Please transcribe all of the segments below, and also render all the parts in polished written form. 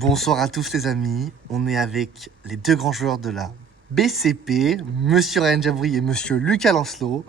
Bonsoir à tous les amis, on est avec les deux grands joueurs de la BCP, Monsieur Ryan Jabri et Monsieur Lucas Lancelot,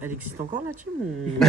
Elle existe encore la team ou...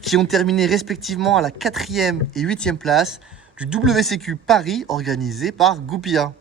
qui ont terminé respectivement à la 4e et 8e place du WCQ Paris organisé par Goupilla.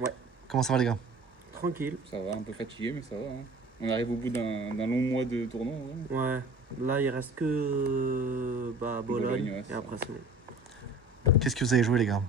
Ouais. Comment ça va les gars? Tranquille. Ça va, un peu fatigué, mais ça va. Hein. On arrive au bout d'un long mois de tournoi. Hein. Ouais. Là, il reste que Bologne ouais, et après c'est bon. Qu'est-ce que vous avez joué les gars?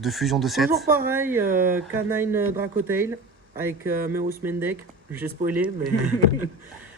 De fusion de 7. Toujours pareil, K9 Dracotail avec Meus Mendek. J'ai spoilé, mais...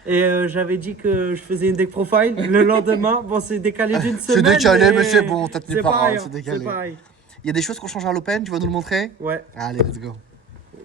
Et j'avais dit que je faisais une deck profile le lendemain. Bon, c'est décalé d'une C'est semaine. décalé, mais c'est bon, t'as tenu c'est parole, pareil, c'est hein, décalé. c'est pareil. Il y a des choses qui ont changé à l'Open, tu vas nous le montrer? Ouais, Allez, let's go.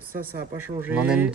ça n'a pas changé. On en Ouais.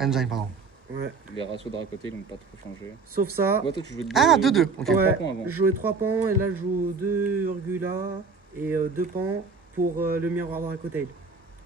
engine, pardon. Ouais. Les ratios de côté, ils n'ont pas trop changé. Sauf ça. Ouais, toi, tu jouais Ah, 2-2, ok. trois Ouais, points avant. je jouais 3 pans et là je joue 2 Urgula et 2 pans pour le miroir Dracotail.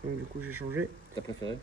Donc du coup j'ai changé. T'as préféré?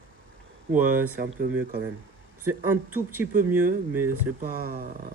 Ouais, c'est un peu mieux quand même. C'est un tout petit peu mieux, mais c'est pas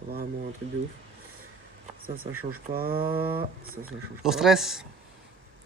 vraiment un truc de ouf. Ça change pas. Ça change No pas. stress.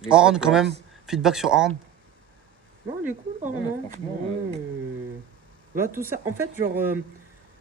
Les Horn trois quand même. places. Feedback sur Horn. Non, il est cool, Ouais, non. franchement, Là, tout ça, en fait, genre,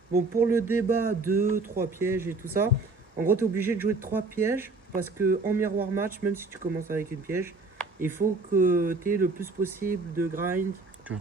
bon, pour le débat 2, 3 pièges et tout ça, en gros, t'es obligé de jouer 3 pièges parce que en miroir match, même si tu commences avec une piège, il faut que t'aies le plus possible de grind. Ok.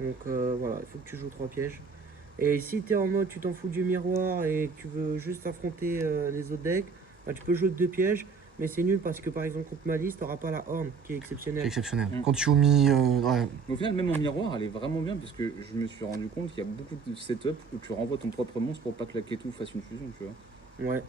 Donc voilà, il faut que tu joues 3 pièges. Et si t'es en mode tu t'en fous du miroir et que tu veux juste affronter les autres decks, bah, tu peux jouer que 2 pièges. Mais c'est nul parce que par exemple contre Malice, t'auras pas la Horn qui est C'est exceptionnelle. exceptionnel. Mm. Quand Yumi, ouais. Mais au final, même en miroir, elle est vraiment bien parce que je me suis rendu compte qu'il y a beaucoup de setup où tu renvoies ton propre monstre pour pas que la Ketu fasse une fusion, tu vois. Ouais.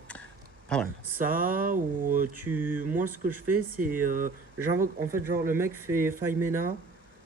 Pas mal. Ça, ou moi ce que je fais, c'est. J'invoque. En fait, genre le mec fait Faimena,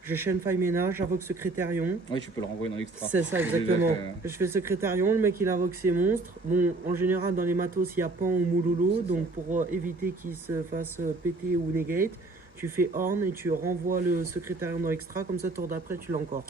je chaîne Faimena, j'invoque Secrétarion. Oui, tu peux le renvoyer dans l'extra. C'est ça, J'ai déjà exactement. fait, Je fais Secrétarion, le mec il invoque ses monstres. Bon, en général, dans les matos, il y a Pan ou Moulolo, donc pour éviter qu'il se fasse péter ou negate, tu fais Horn et tu renvoies le Secrétarion dans l'extra, comme ça, tour d'après, tu l'as encore.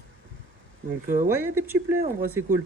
Donc, ouais, il y a des petits plays, en vrai, c'est cool.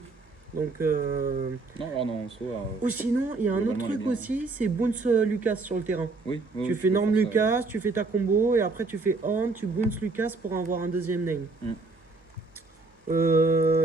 Donc, Non, alors non, en soi. ou sinon, il y a un autre Globalement, elle est truc bien. aussi, c'est Bounce Lucas sur le terrain. Oui, oui, Tu oui, fais peux Norm faire ça. Lucas, tu fais ta combo et après tu fais Horn, tu bounce Lucas pour avoir un deuxième name. Mm.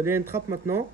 Les end-trap maintenant,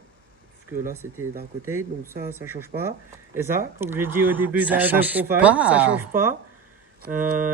parce que là c'était d'un côté, donc ça change pas. Et ça, comme j'ai dit au début de Ça la change profile, pas. ça change pas.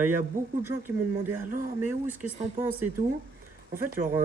Il y a beaucoup de gens qui m'ont demandé alors, mais où, qu'est-ce que t'en penses et tout. En fait, genre,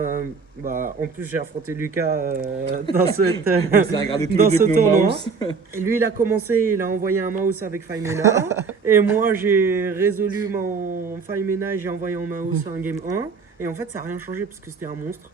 en plus j'ai affronté Lucas dans cette. Ça a regardé tous Dans les ce deux tournoi. mouse. Et lui, il a commencé, il a envoyé un mouse avec Faimena. Et moi, j'ai résolu mon Faimena et j'ai envoyé un mouse en game 1. Et en fait, ça n'a rien changé parce que c'était un monstre.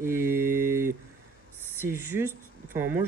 Et c'est juste. Enfin, moi,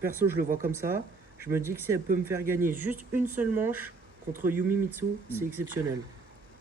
perso, je le vois comme ça. Je me dis que si elle peut me faire gagner juste une seule manche contre Yumi Mitsu, c'est exceptionnel.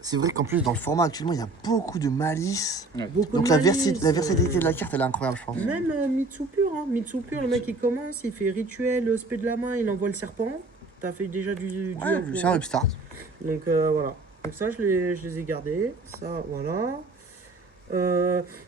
C'est vrai qu'en plus, dans le format actuellement, il y a beaucoup de malice. Ouais. Beaucoup Donc de la, malice, la versatilité de la carte, elle est incroyable, je pense. Même Mitsu pur, hein. Mitsu pur, le mec il commence, il fait rituel, spé de la main, il envoie le serpent. T'as fait déjà du Ouais, upload. c'est un upstart. Donc voilà. Donc ça, je les ai gardés. Ça, voilà.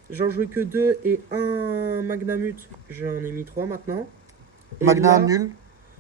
J'en jouais que 2 et un Magnamut. J'en ai mis 3 maintenant. Et Magna là, nul.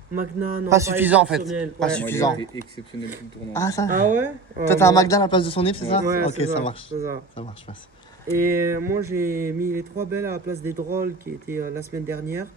Magna, non, Pas suffisant, en fait. exceptionnel. Pas Ouais. suffisant. Moi, il a été exceptionnel tout le tournoi. Ah, ça. Ah ouais. Toi, t'as un Magna à la place de son nib, c'est ça? Ouais, Ok, c'est ça marche. c'est ça. Ça marche, je passe. Et moi, j'ai mis les 3 belles à la place des drôles qui étaient la semaine dernière.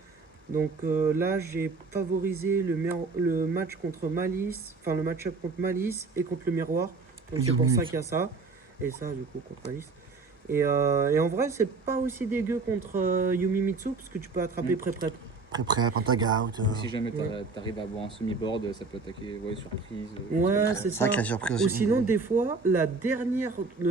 Donc là, j'ai favorisé le match contre Malice, enfin le match-up contre Malice et contre le miroir. Donc c'est pour Yumi. ça qu'il y a ça. Et ça, du coup, contre Malice. Et en vrai, c'est pas aussi dégueu contre Yumi Mitsu, parce que tu peux attraper Mm. prêt. Prêt, Pentagout. Si jamais Ouais. t'arrives à avoir un semi-board, ça peut attaquer, ouais, surprise. Ouais, c'est C'est vrai ça. que la surprise Ou aussi. sinon, des fois, la dernière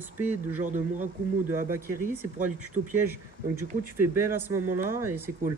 spé de genre de Murakumo de Habakiri, c'est pour aller tuto piège. Donc du coup, tu fais belle à ce moment-là et c'est cool.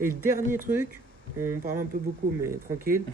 Et dernier truc, on parle un peu beaucoup, mais tranquille.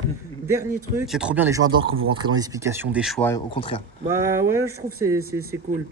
Dernier truc, C'est trop bien, les joueurs adorent quand vous rentrez dans l'explication des choix, au contraire. bah ouais, je trouve que c'est cool.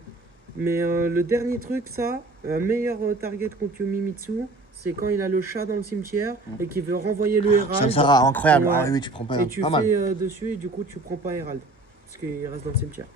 Mais le dernier truc, ça, meilleur target contre Yumi Mitsu, c'est quand il a le chat dans le cimetière et qu'il veut renvoyer le Herald. Samsara, incroyable. Ouais. Ah oui, tu prends pas, Et tu pas mal. fais dessus et du coup tu prends pas Herald. Parce qu'il reste dans le cimetière.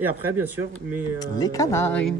Et après, bien sûr, mais Les canines.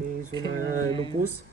nos pouces.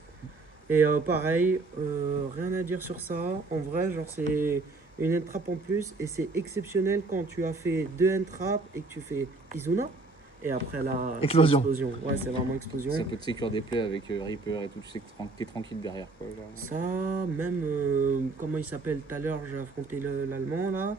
Et pareil, rien à dire sur ça. En vrai, genre c'est une end trap en plus et c'est exceptionnel quand tu as fait 2 end trap et que tu fais Izuna. Et après là, c'est Explosion. Ouais, c'est vraiment explosion. Ça peut te sécure des plays avec Reaper et tout, tu sais que t'es tranquille derrière. Quoi, genre. Ça, même, comment il s'appelle tout à l'heure, j'ai affronté l'allemand là.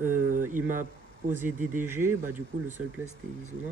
Il m'a posé DDG, bah du coup le seul play c'était Izuna.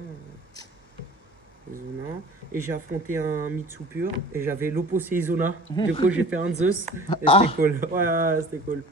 Izuna. Et j'ai affronté un Mitsu pur et j'avais l'opposé Izuna. Du coup j'ai fait un Zeus et Ah. c'était cool. Ouais, c'était cool.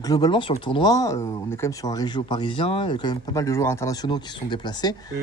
Globalement, sur le tournoi, on est quand même sur un régio parisien. Il y a quand même pas mal de joueurs internationaux qui se sont déplacés. Mm.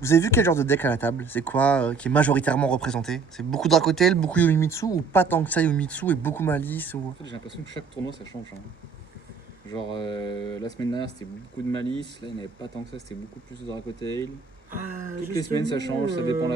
Vous avez vu quel genre de deck à la table? C'est quoi qui est majoritairement représenté? C'est beaucoup Dracotail, beaucoup Yomimitsu ou pas tant que ça Yomimitsu et beaucoup Malice ou... En fait, j'ai l'impression que chaque tournoi ça change. Hein. Genre la semaine dernière c'était beaucoup de Malice, là il n'y en avait pas tant que ça, c'était beaucoup plus de Dracotail. Ah, Toutes les semaines ça justement, change, ça dépend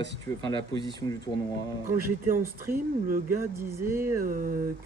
la position du tournoi. Quand j'étais en stream, le gars disait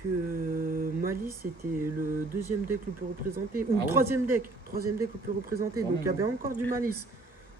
que Malice était le deuxième deck le plus représenté, ou Ah ouais. troisième deck le plus représenté, Quand donc même, il y avait encore du Malice.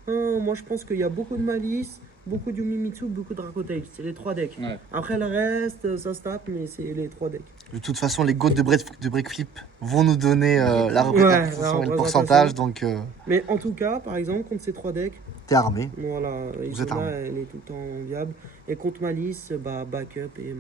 Moi je pense qu'il y a beaucoup de Malice, beaucoup de Yumimitsu, beaucoup de Dracotail, c'est les trois decks. Ouais. Après le reste, ça se tape, mais c'est les trois decks. De toute façon, les goats de break flip vont nous donner la Ouais, représentation la et le représentation. pourcentage, donc Mais en tout cas, par exemple, contre ces trois decks, t'es armé. voilà, Vous êtes Izuna, armé. elle est tout le temps viable. Et contre Malice, bah, backup et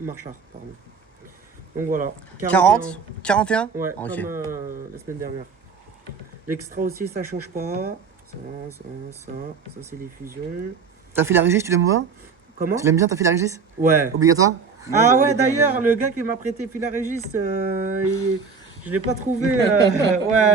Marchard, pardon. Donc voilà. 40 41 Ouais, Ok. comme la semaine dernière. L'extra aussi, ça change pas. Ça c'est les fusions. T'as fait la régis, tu l'aimes bien? Comment? Tu l'aimes bien, t'as fait la régis? Ouais. Obligatoire? Ah Moi, ouais, j'avais d'ailleurs, bien, le gars qui m'a prêté Filarégis, je l'ai pas trouvé. Ouais,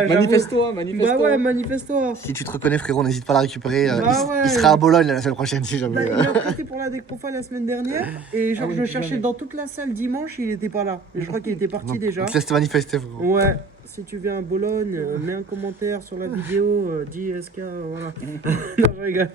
j'avoue. Manifeste-toi, Bah ouais, manifeste-toi. Si tu te reconnais, frérot, n'hésite pas à la récupérer. Bah ouais. Il sera à Bologne la semaine prochaine si Il jamais. m'a prêté pour la deck profa la semaine dernière. Et genre, Ah oui, je le tu cherchais l'avais. dans toute la salle dimanche, il était pas là. Mais je crois qu'il était parti Donc, déjà. on te laisse te manifester, frérot. Ouais, si tu viens à Bologne, mets un commentaire sur la vidéo, dis SK, voilà. Non, je rigole.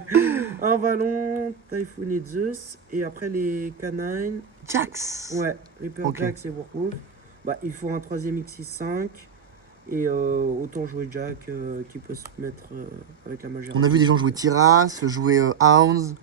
Un ballon, Typhoon et Zeus, et après les canines, Jax. ouais, Reaper, Ok. Jax et Warwolf. Bah, il faut un troisième X65, et autant jouer Jack qui peut se mettre avec la magie. On a vu des gens jouer Tiras, jouer Hounds,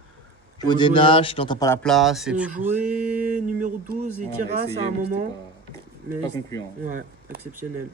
jouer On des jouait- Nash, non t'as pas la place. Et On tu... jouait numéro 12 et Ouais, on a Tiras essayé, à un mais c'était moment, mais Pas concluant. ouais, exceptionnel.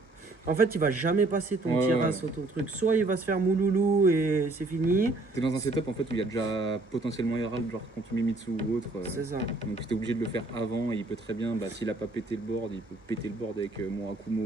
En fait, il va jamais passer ton Ouais, Tiras ouais. ou ton truc. Soit il va se faire mouloulou et c'est fini. T'es dans un setup en fait où il y a déjà potentiellement Herald, genre contre Mimitsu ou autre. C'est ça. Donc t'es obligé de le faire avant et il peut très bien, bah, s'il a pas pété le board, il peut péter le board avec Morakumo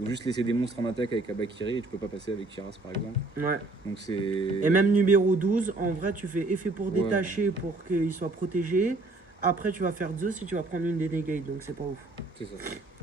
ou juste laisser des monstres en attaque avec Abakiri et tu peux pas passer avec Kiras par exemple. Ouais. Donc c'est. Et même numéro 12, en vrai, tu fais effet pour Ouais. détacher pour qu'il soit protégé. Après, tu vas faire 2 si tu vas prendre une des negates. Donc, c'est pas ouf. C'est ça.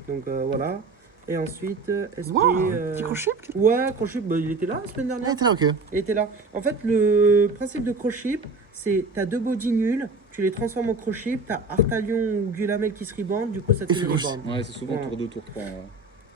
Donc, voilà. Et ensuite, SP. Wow, petit crochet. Ouais, Crochet, bah, il était là la semaine dernière. Ah, t'es là, ok. Il était là. En fait, le principe de Crochet, c'est t'as 2 body nuls, tu les transformes en Crochet, t'as Artalion ou Gulamel qui se reband, du coup, ça te Et fait c'est une rouge. reband. Ouais, c'est souvent Ouais. tour 2, tour 3.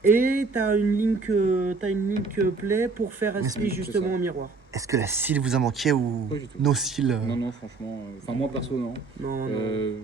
Et t'as une link play pour faire SP c'est justement ça. en miroir. Est-ce que la cile vous a manqué ou Pas du tout. nos cils Non, non, franchement. Enfin, moi perso, non. Non, non.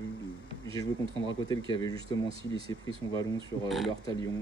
J'ai joué contre un Dracotel qui avait justement s'il s'est pris son ballon sur le Artalion,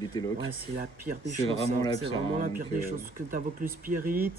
les Télocs. Ouais, c'est la pire des C'est choses. vraiment ça. la C'est pire, vraiment hein, la pire donc, des choses. Parce que t'invoques le Spirit.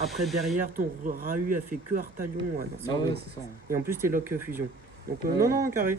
Après, derrière, ton Rahu a fait que Artalion. Ouais, non, c'est Ah ouais, horrible. c'est ça. Et en plus, t'es lock fusion. Donc, Ouais. non, non, carré.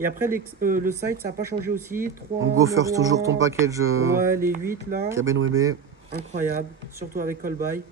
Et après, le site, ça n'a pas changé aussi. 3. On go first toujours ton package Ouais, les 8 là. Kaben Webe. Incroyable. Surtout avec Callby.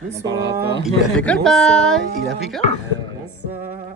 On en parlera pas. Il a fait Bonsoir. Colby. Il a fait Colby. Bonsoir.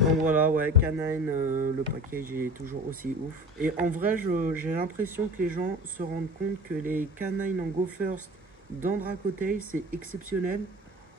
Donc voilà, ouais, Canine, le package est toujours aussi ouf. Et en vrai, j'ai l'impression que les gens se rendent compte que les Canines en Go First dans Dracotail, c'est exceptionnel.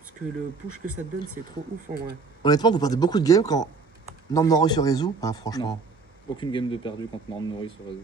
Parce que le push que ça te donne, c'est trop ouf en vrai. Honnêtement, vous perdez beaucoup de games quand Norm Noroi se résout. Pas franchement. Aucune game de perdu contre Nord Norris sur réseau.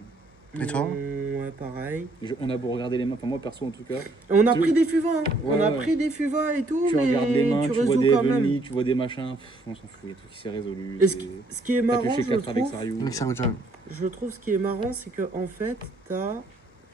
Et toi Ouais, pareil. On a beau regarder les mains, enfin moi perso en tout cas, On a Tu- pris des fuvas, hein. Ouais, On a ouais. pris des fuvas et tout, tu mais regardes les mains, tu tu vois résous des quand même. Heavenly, tu vois des machins, on s'en fout, il y a tout qui s'est résolu. Et ce qui est T'as marrant, pioché je 4 avec trouve, Sariou. Avec Sarujan. je trouve ce qui est marrant, c'est que en fait, t'as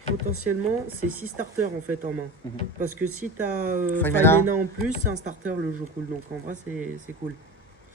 potentiellement ces 6 starters en fait en main. Mhm. Parce que si t'as Faimena. Faimena en plus, c'est un starter le jeu cool. Donc en vrai, c'est cool.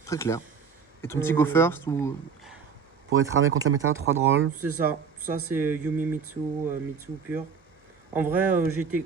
Très clair. Et ton petit go first ou pour être armé contre la méta, 3 drôles. C'est ça. Ça, c'est Yumi Mitsu, Mitsu pur. En vrai, j'étais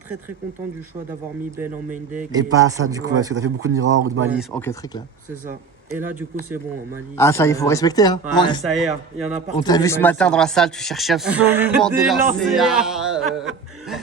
très très content du choix d'avoir mis Bell en main deck. Et pas ça du coup, Ouais, parce que t'as fait beaucoup de mirror ou de malice. Ok, très clair. c'est ça. Et là, du coup, c'est bon, Malice. Ah, ça, il faut respecter, hein. Ouais, ça y est, il y en a partout. On t'a des vu ce Malice, matin hein. dans la salle, tu cherchais absolument des Des lancers. lancers.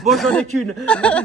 Bon, j'en ai qu'une.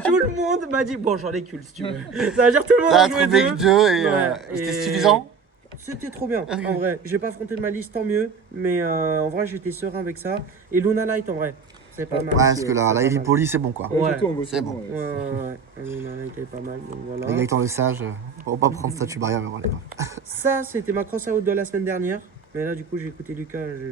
Tout le monde m'a dit, bon, j'en ai qu'une si tu veux. Ça veut dire tout le monde T'as a joué trouvé que deux. deux et Ouais, c'était et- suffisant. C'était trop bien, en vrai. J'ai pas affronté ma liste, tant mieux. Mais en vrai, j'étais serein avec ça. Et Luna Light, en vrai, c'est pas Ouais, mal. Ouais, aussi, parce que ouais, là, c'est la pas Heavy mal. Poly, c'est bon quoi. Ouais. Surtout en C'est bon. ouais. Ouais, Luna Light est pas mal, donc voilà. Les Gaëtan le sage, on va pas prendre statut barrière, mais on va aller voir. Ça, c'était ma cross-out de la semaine dernière. Mais là, du coup, j'ai écouté Lucas, je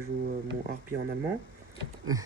joue mon harpie en allemand.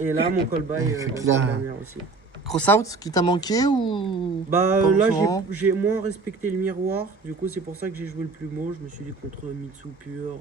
Et là, mon call-by de la Là. semaine dernière aussi. Cross-out qui t'a manqué ou Bah Pas là, forcément. j'ai moins respecté le miroir. Du coup, c'est pour ça que j'ai joué le plus mot. Je me suis dit contre Mitsu Pure,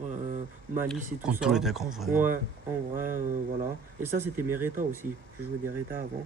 Malice et tout contre ça. tous les decks en vrai. Ouais, en vrai, voilà. Et ça, c'était mes rétas aussi. Je jouais des rétas avant.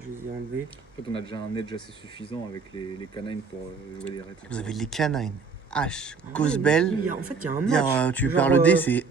Je les ai enlevés. En fait, on a déjà un edge assez suffisant avec les canines pour jouer des raids. Vous avez les canines, H, Ouais, Cosbell. mais en fait, il y a un Dire, match. tu Genre, perds le dé, c'est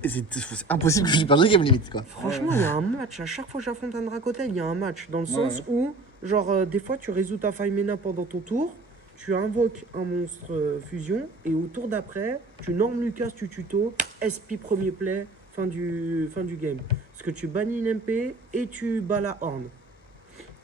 impossible que tu perdes le game limite quoi. Franchement, il y a un match. À chaque fois que j'affronte un Dracotel, il y a un match. Dans le sens Ouais. où, genre, des fois, tu résous ta faille Mena pendant ton tour, tu invoques un monstre fusion, et au tour d'après, tu normes Lucas, tu tuto, SP premier play, fin du game. Parce que tu bannis une MP et tu bats la horn.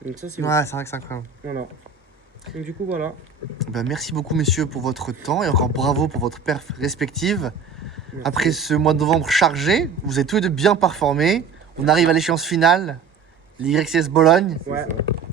Donc ça, c'est Ouais, c'est vrai que c'est incroyable. voilà. Donc du coup, voilà. Ben, merci beaucoup messieurs pour votre temps et encore bravo pour votre perf respective. Merci. Après ce mois de novembre chargé, vous avez tous les deux bien performé. On arrive à l'échéance finale, l'YCS Bologne. Ouais.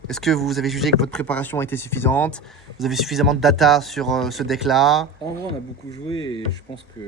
Est-ce que vous avez jugé que votre préparation a été suffisante? Vous avez suffisamment de data sur ce deck-là? En vrai, on a beaucoup joué et je pense que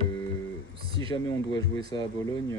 si jamais on doit jouer ça à Bologne,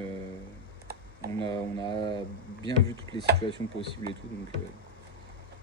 on a bien vu toutes les situations possibles et tout. Donc,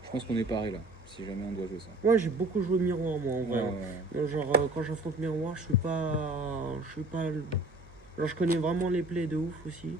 je pense qu'on est pareil là, si jamais on doit jouer ça. Moi, j'ai beaucoup joué miroir, moi, en vrai. Ouais. Genre, quand j'affronte miroir, je suis pas. Genre, je connais vraiment les plays de ouf aussi.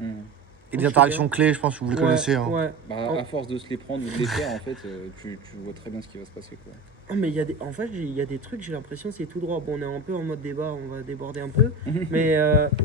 Et des interactions clés, je pense que vous les connaissez. Hein. Ouais. Bah, Oh. à force de se les prendre ou de les faire, en fait, tu vois très bien ce qui va se passer. Quoi. Oh, mais en fait, il y a des trucs, j'ai l'impression, c'est tout droit. Bon, on est un peu en mode débat, on va déborder un peu. Mais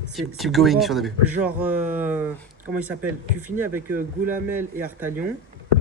c'est Keep tout going droit. sur DB. Genre, comment il s'appelle? Tu finis avec Goulamel et Artalion.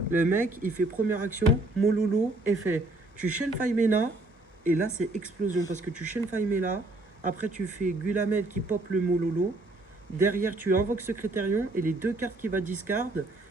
Le mec, il fait première action, Mololo, effet. Tu chaînes Faimena, et là, c'est explosion. Parce que tu chaînes Faimena, après, tu fais Gulamel qui pop le Mololo. Derrière, tu invoques Secrétarion, et les deux cartes qu'il va discard,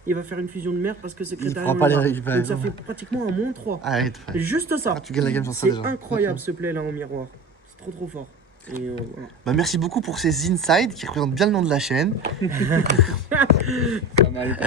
il va faire une fusion de merde parce que Il Secrétarion. prend pas les est là. récupérer. Donc ça fait pratiquement un -3. Arrête. Et juste ça. Ah, tu gagnes la game sur ça C'est déjà. incroyable ce play là en miroir. C'est trop fort. Et voilà. Bah, merci beaucoup pour ces insides qui représentent bien le nom de la chaîne. Pas mal.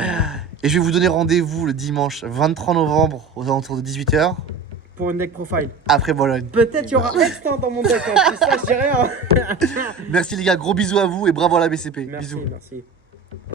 Et je vais vous donner rendez-vous le dimanche 23 novembre aux alentours de 18h Pour une deck profile. après Bologne. Peut-être il y aura instant dans mon deck. En plus, ça, je dis rien. Merci les gars, gros bisous à vous et bravo à la BCP. Merci, Bisous. merci.